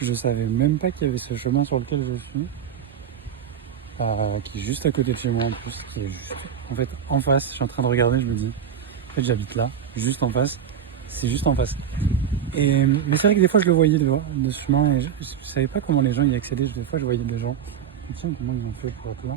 Je savais même pas qu'il y avait ce chemin sur lequel je suis, qui est juste à côté de chez moi en plus, qui est juste en fait en face. Je suis en train de regarder, je me dis, en fait j'habite là, juste en face, c'est juste en face. Mais c'est vrai que des fois je le voyais de ce chemin et je savais pas comment les gens y accédaient. Des fois je voyais des gens, tiens comment ils ont fait pour être là.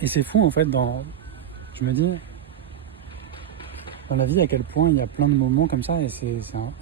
Et c'est fou en fait, je me dis, dans la vie à quel point il y a plein de moments comme ça et c'est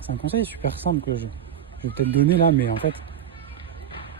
un conseil super simple que je vais peut-être donner là, mais en fait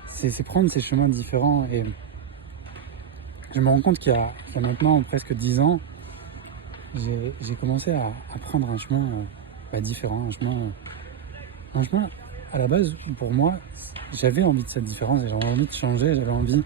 c'est prendre ces chemins différents. Et je me rends compte qu'il y a maintenant presque 10 ans, j'ai commencé à prendre un chemin différent, un chemin à la base où pour moi j'avais envie de cette différence et j'avais envie de changer, j'avais envie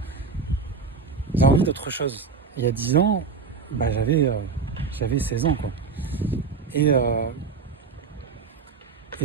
d'autre chose. Il y a 10 ans, j'avais 16 ans quoi. Et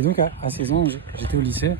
donc à 16 ans, j'étais au lycée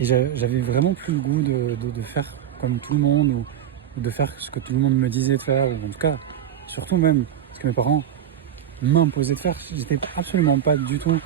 et j'avais vraiment plus le goût de faire comme tout le monde ou de faire ce que tout le monde me disait de faire, ou en tout cas, surtout même ce que mes parents m'imposaient de faire. J'étais absolument pas du tout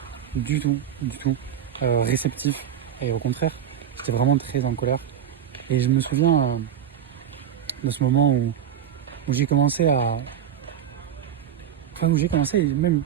réceptif. Et au contraire, j'étais vraiment très en colère. Et je me souviens de ce moment où j'ai commencé même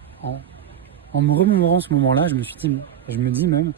en me remémorant ce moment-là, je me dis même,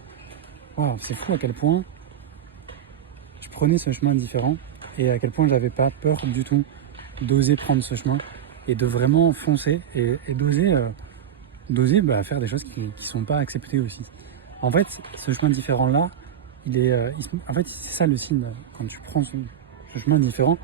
wow, c'est fou à quel point je prenais ce chemin différent et à quel point j'avais pas peur du tout d'oser prendre ce chemin et de vraiment foncer et d'oser faire des choses qui sont pas acceptées aussi. En fait, ce chemin différent-là, en fait, c'est ça le signe quand tu prends ce chemin différent.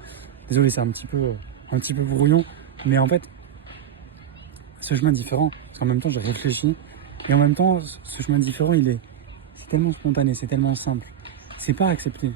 Désolé, c'est un petit peu brouillon, mais en fait, ce chemin différent, parce qu'en même temps, j'ai réfléchi, et en même temps, ce chemin différent, c'est tellement spontané, c'est tellement simple. C'est pas accepté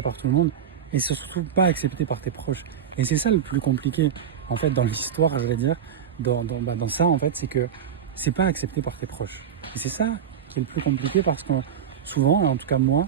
par tout le monde, et c'est surtout pas accepté par tes proches. Et c'est ça le plus compliqué, en fait, dans l'histoire, je vais dire, dans ça, en fait, c'est que c'est pas accepté par tes proches. Et c'est ça qui est le plus compliqué parce que souvent, et en tout cas moi,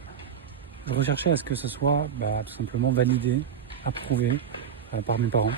je recherchais à ce que ce soit tout simplement validé, approuvé par mes parents,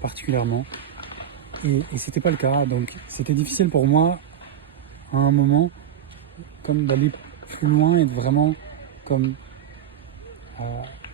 particulièrement. Et c'était pas le cas, donc c'était difficile pour moi à un moment comme d'aller plus loin et de vraiment comme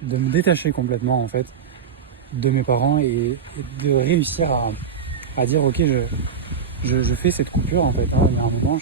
de me détacher complètement en fait de mes parents et de réussir à dire ok je fais cette coupure en fait. Il y a un moment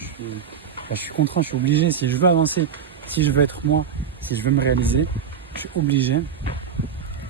je suis contraint, je suis obligé, si je veux avancer, si je veux être moi, si je veux me réaliser, je suis obligé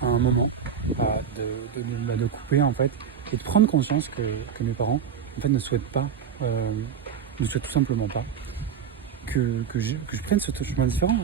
à un moment de couper en fait et de prendre conscience que mes parents en fait ne souhaitent tout simplement pas que je prenne ce chemin différent.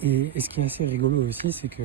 Et ce qui est assez rigolo aussi, c'est que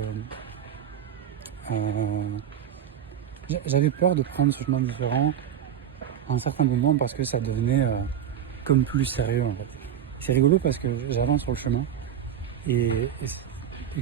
j'avais peur de prendre ce chemin différent à un certain moment parce que ça devenait comme plus sérieux en fait. C'est rigolo parce que j'avance sur le chemin et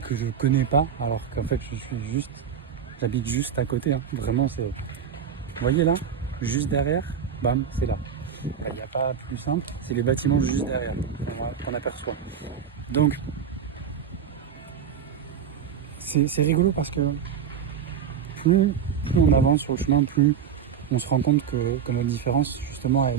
que je connais pas, alors qu'en fait j'habite juste à côté, hein. Vraiment c'est, vous voyez là, juste derrière, bam, c'est là. Il n'y a pas plus simple, c'est les bâtiments juste derrière qu'on aperçoit. Donc c'est rigolo parce que plus on avance sur le chemin, plus on se rend compte que notre différence justement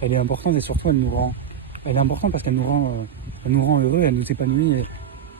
elle est importante et surtout elle est importante parce qu'elle nous rend heureux, elle nous épanouit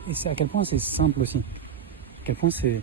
et c'est à quel point c'est simple aussi. À quel point c'est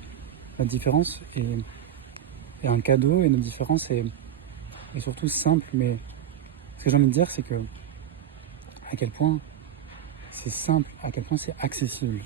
notre différence est un cadeau et notre différence est surtout simple. Mais ce que j'ai envie de dire, c'est que à quel point c'est simple, à quel point c'est accessible.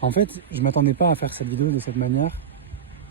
En fait, je m'attendais pas à faire cette vidéo de cette manière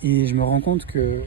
et je me rends compte que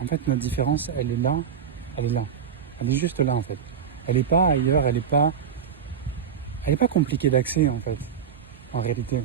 en fait notre différence elle est là, elle est juste là en fait. Elle est pas ailleurs, elle est pas compliquée d'accès en fait, en réalité.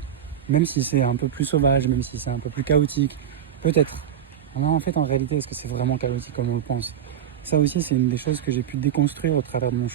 Même si c'est un peu plus sauvage, même si c'est un peu plus chaotique, peut-être. Non, en fait, en réalité, est-ce que c'est vraiment chaotique comme on le pense? Ça aussi, c'est une des choses que j'ai pu déconstruire au travers de mon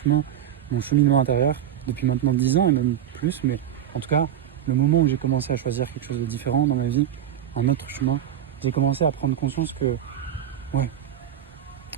cheminement intérieur, depuis maintenant 10 ans et même plus. Mais en tout cas, le moment où j'ai commencé à choisir quelque chose de différent dans ma vie, un autre chemin, j'ai commencé à prendre conscience que, ouais,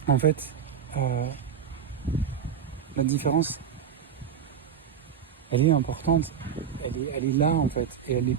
en fait, la différence, elle est importante, elle est là en fait, et elle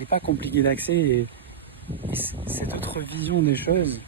est pas compliquée d'accès, et c'est notre vision des choses.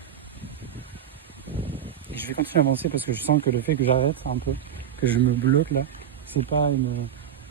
Et je vais continuer à avancer parce que je sens que le fait que j'arrête un peu, que je me bloque là, c'est pas une...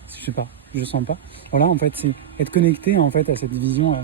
Je sais pas, je sens pas. Voilà, en fait, c'est être connecté en fait à cette vision,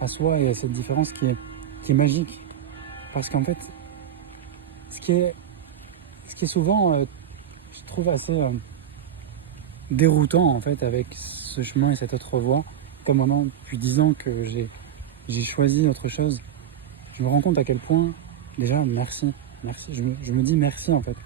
à soi et à cette différence qui est magique. Parce qu'en fait, ce qui est souvent, je trouve assez déroutant en fait avec ce chemin et cette autre voie, comme maintenant depuis 10 ans que j'ai choisi autre chose, je me rends compte à quel point, déjà, merci. Je me dis merci en fait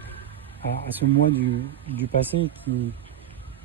à ce moi du passé qui,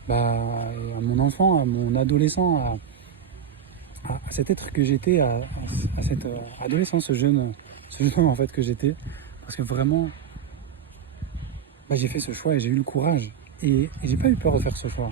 à mon enfant, à mon adolescent, à cet être que j'étais, à cet adolescent, ce jeune en fait que j'étais, parce que vraiment, j'ai fait ce choix et j'ai eu le courage et j'ai pas eu peur de faire ce choix,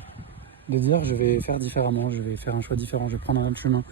de dire je vais faire différemment, je vais faire un choix différent, je vais prendre un autre chemin,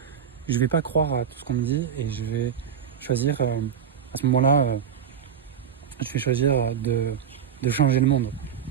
je vais pas croire à tout ce qu'on me dit et je vais choisir à ce moment-là, je vais choisir de changer le monde.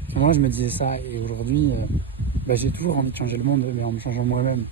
À ce moment-là, je me disais ça et aujourd'hui, j'ai toujours envie de changer le monde, mais en me changeant moi-même.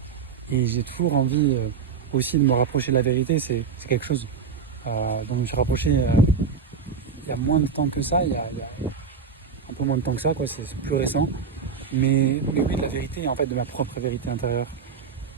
Et j'ai toujours envie aussi de me rapprocher de la vérité. C'est quelque chose dont je me suis rapproché il y a moins de temps que ça, il y a un peu moins de temps que ça, quoi. C'est plus récent. Mais oui, de la vérité, en fait, de ma propre vérité intérieure.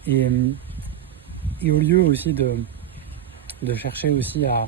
Et au lieu aussi de chercher aussi à,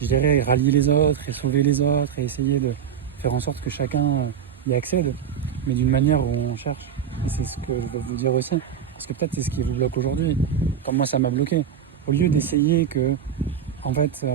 je dirais, rallier les autres et sauver les autres et essayer de faire en sorte que chacun y accède, mais d'une manière où on cherche. Et c'est ce que je veux vous dire aussi, parce que peut-être c'est ce qui vous bloque aujourd'hui, comme moi ça m'a bloqué. Au lieu d'essayer que, en fait,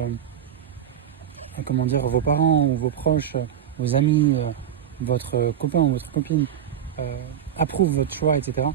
comment dire, vos parents ou vos proches, vos amis, votre copain ou votre copine approuvent votre choix, etc.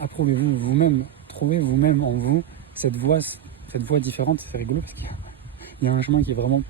Approuvez-vous vous-même, trouvez vous-même en vous cette voie différente. C'est rigolo parce qu'il y a un chemin qui est vraiment...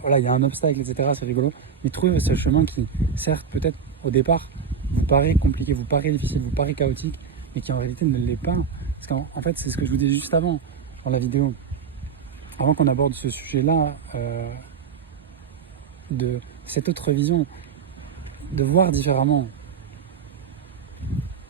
Voilà, il y a un obstacle, etc. C'est rigolo. Mais trouvez ce chemin qui, certes, peut-être au départ, vous paraît compliqué, vous paraît difficile, vous paraît chaotique, mais qui en réalité ne l'est pas. Parce qu'en fait, c'est ce que je vous disais juste avant, dans la vidéo. Avant qu'on aborde ce sujet-là, de cette autre vision, de voir différemment.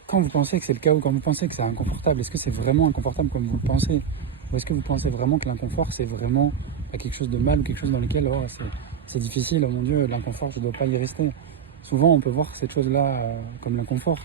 Quand vous pensez que c'est le chaos, quand vous pensez que c'est inconfortable, est-ce que c'est vraiment inconfortable comme vous le pensez? Ou est-ce que vous pensez vraiment que l'inconfort, c'est vraiment quelque chose de mal, quelque chose dans lequel c'est difficile, oh mon Dieu, l'inconfort, je ne dois pas y rester. Souvent, on peut voir cette chose-là comme l'inconfort,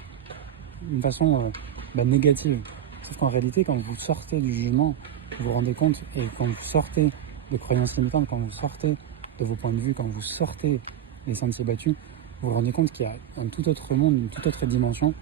d'une façon négative. Sauf qu'en réalité, quand vous sortez du jugement, vous vous rendez compte, et quand vous sortez de croyances limitantes, quand vous sortez de vos points de vue, quand vous sortez des sentiers battus, vous vous rendez compte qu'il y a un tout autre monde, une toute autre dimension,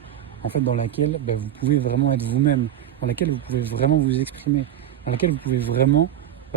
en fait, dans laquelle vous pouvez vraiment être vous-même, dans laquelle vous pouvez vraiment vous exprimer, dans laquelle vous pouvez vraiment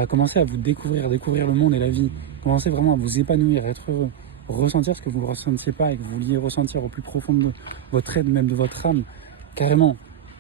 commencer à vous découvrir le monde et la vie, commencer vraiment à vous épanouir, à être heureux, ressentir ce que vous ne ressentiez pas et que vous vouliez ressentir au plus profond de votre être, même de votre âme, carrément,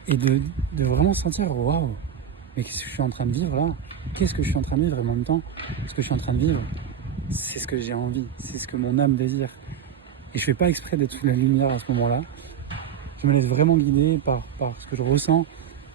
et de vraiment sentir, waouh, mais qu'est-ce que je suis en train de vivre là? Qu'est-ce que je suis en train de vivre? Et en même temps, ce que je suis en train de vivre, c'est ce que j'ai envie, c'est ce que mon âme désire. Et je ne fais pas exprès d'être sous la lumière à ce moment-là. Je me laisse vraiment guider par ce que je ressens.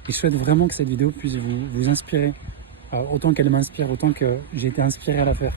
Et je souhaite vraiment que cette vidéo puisse vous inspirer. Autant qu'elle m'inspire, autant que j'ai été inspiré à la faire.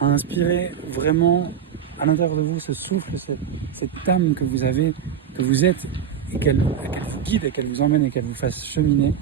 À inspirer vraiment à l'intérieur de vous ce souffle, cette âme que vous avez, que vous êtes, et qu'elle vous guide, et qu'elle vous emmène, et qu'elle vous fasse cheminer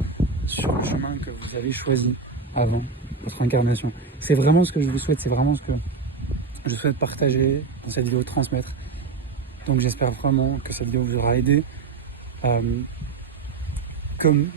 sur le chemin que vous avez choisi avant votre incarnation. C'est vraiment ce que je vous souhaite, c'est vraiment ce que je souhaite partager dans cette vidéo, transmettre. Donc j'espère vraiment que cette vidéo vous aura aidé. Comme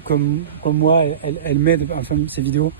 moi, elle m'aide, enfin ces vidéos,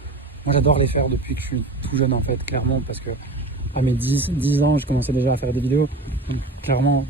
moi j'adore les faire depuis que je suis tout jeune en fait, clairement, parce que à mes 10 ans, je commençais déjà à faire des vidéos. Donc clairement,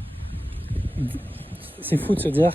c'est fou de se dire,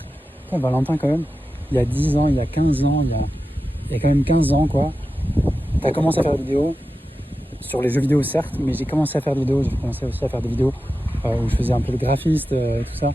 Valentin quand même, il y a 10 ans, il y a 15 ans, il y a quand même 15 ans quoi, t'as commencé à faire des vidéos, sur les jeux vidéo certes, mais j'ai commencé à faire des vidéos, j'ai commencé aussi à faire des vidéos où je faisais un peu le graphiste, tout ça,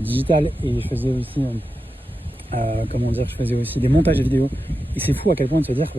digital, et je faisais aussi, je faisais aussi des montages de vidéos. Et c'est fou à quel point de se dire que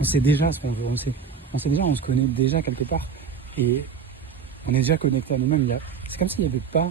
on sait déjà ce qu'on veut, on se connaît déjà quelque part, et on est déjà connecté à nous-mêmes. C'est comme s'il n'y avait pas,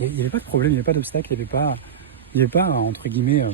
il y avait pas de problème, il n'y avait pas d'obstacle, il n'y avait pas entre guillemets.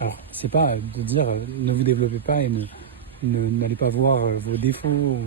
Alors c'est pas de dire ne vous développez pas et n'allez pas voir vos défauts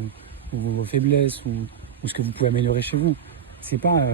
ou vos faiblesses ou ce que vous pouvez améliorer chez vous. C'est pas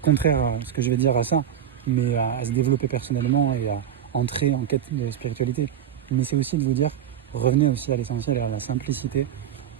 contraire à ce que je vais dire à ça, mais à se développer personnellement et à entrer en quête de spiritualité. Mais c'est aussi de vous dire, revenez aussi à l'essentiel et à la simplicité,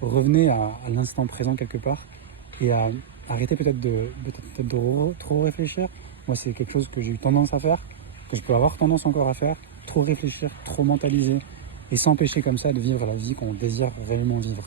revenez à l'instant présent quelque part et arrêtez peut-être de trop réfléchir. Moi, c'est quelque chose que j'ai eu tendance à faire, que je peux avoir tendance encore à faire, trop réfléchir, trop mentaliser et s'empêcher comme ça de vivre la vie qu'on désire réellement vivre.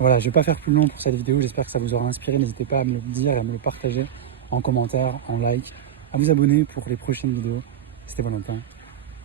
Voilà, je ne vais pas faire plus long pour cette vidéo, j'espère que ça vous aura inspiré. N'hésitez pas à me le dire et à me le partager en commentaire, en like, à vous abonner pour les prochaines vidéos. C'était Valentin.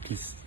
Peace.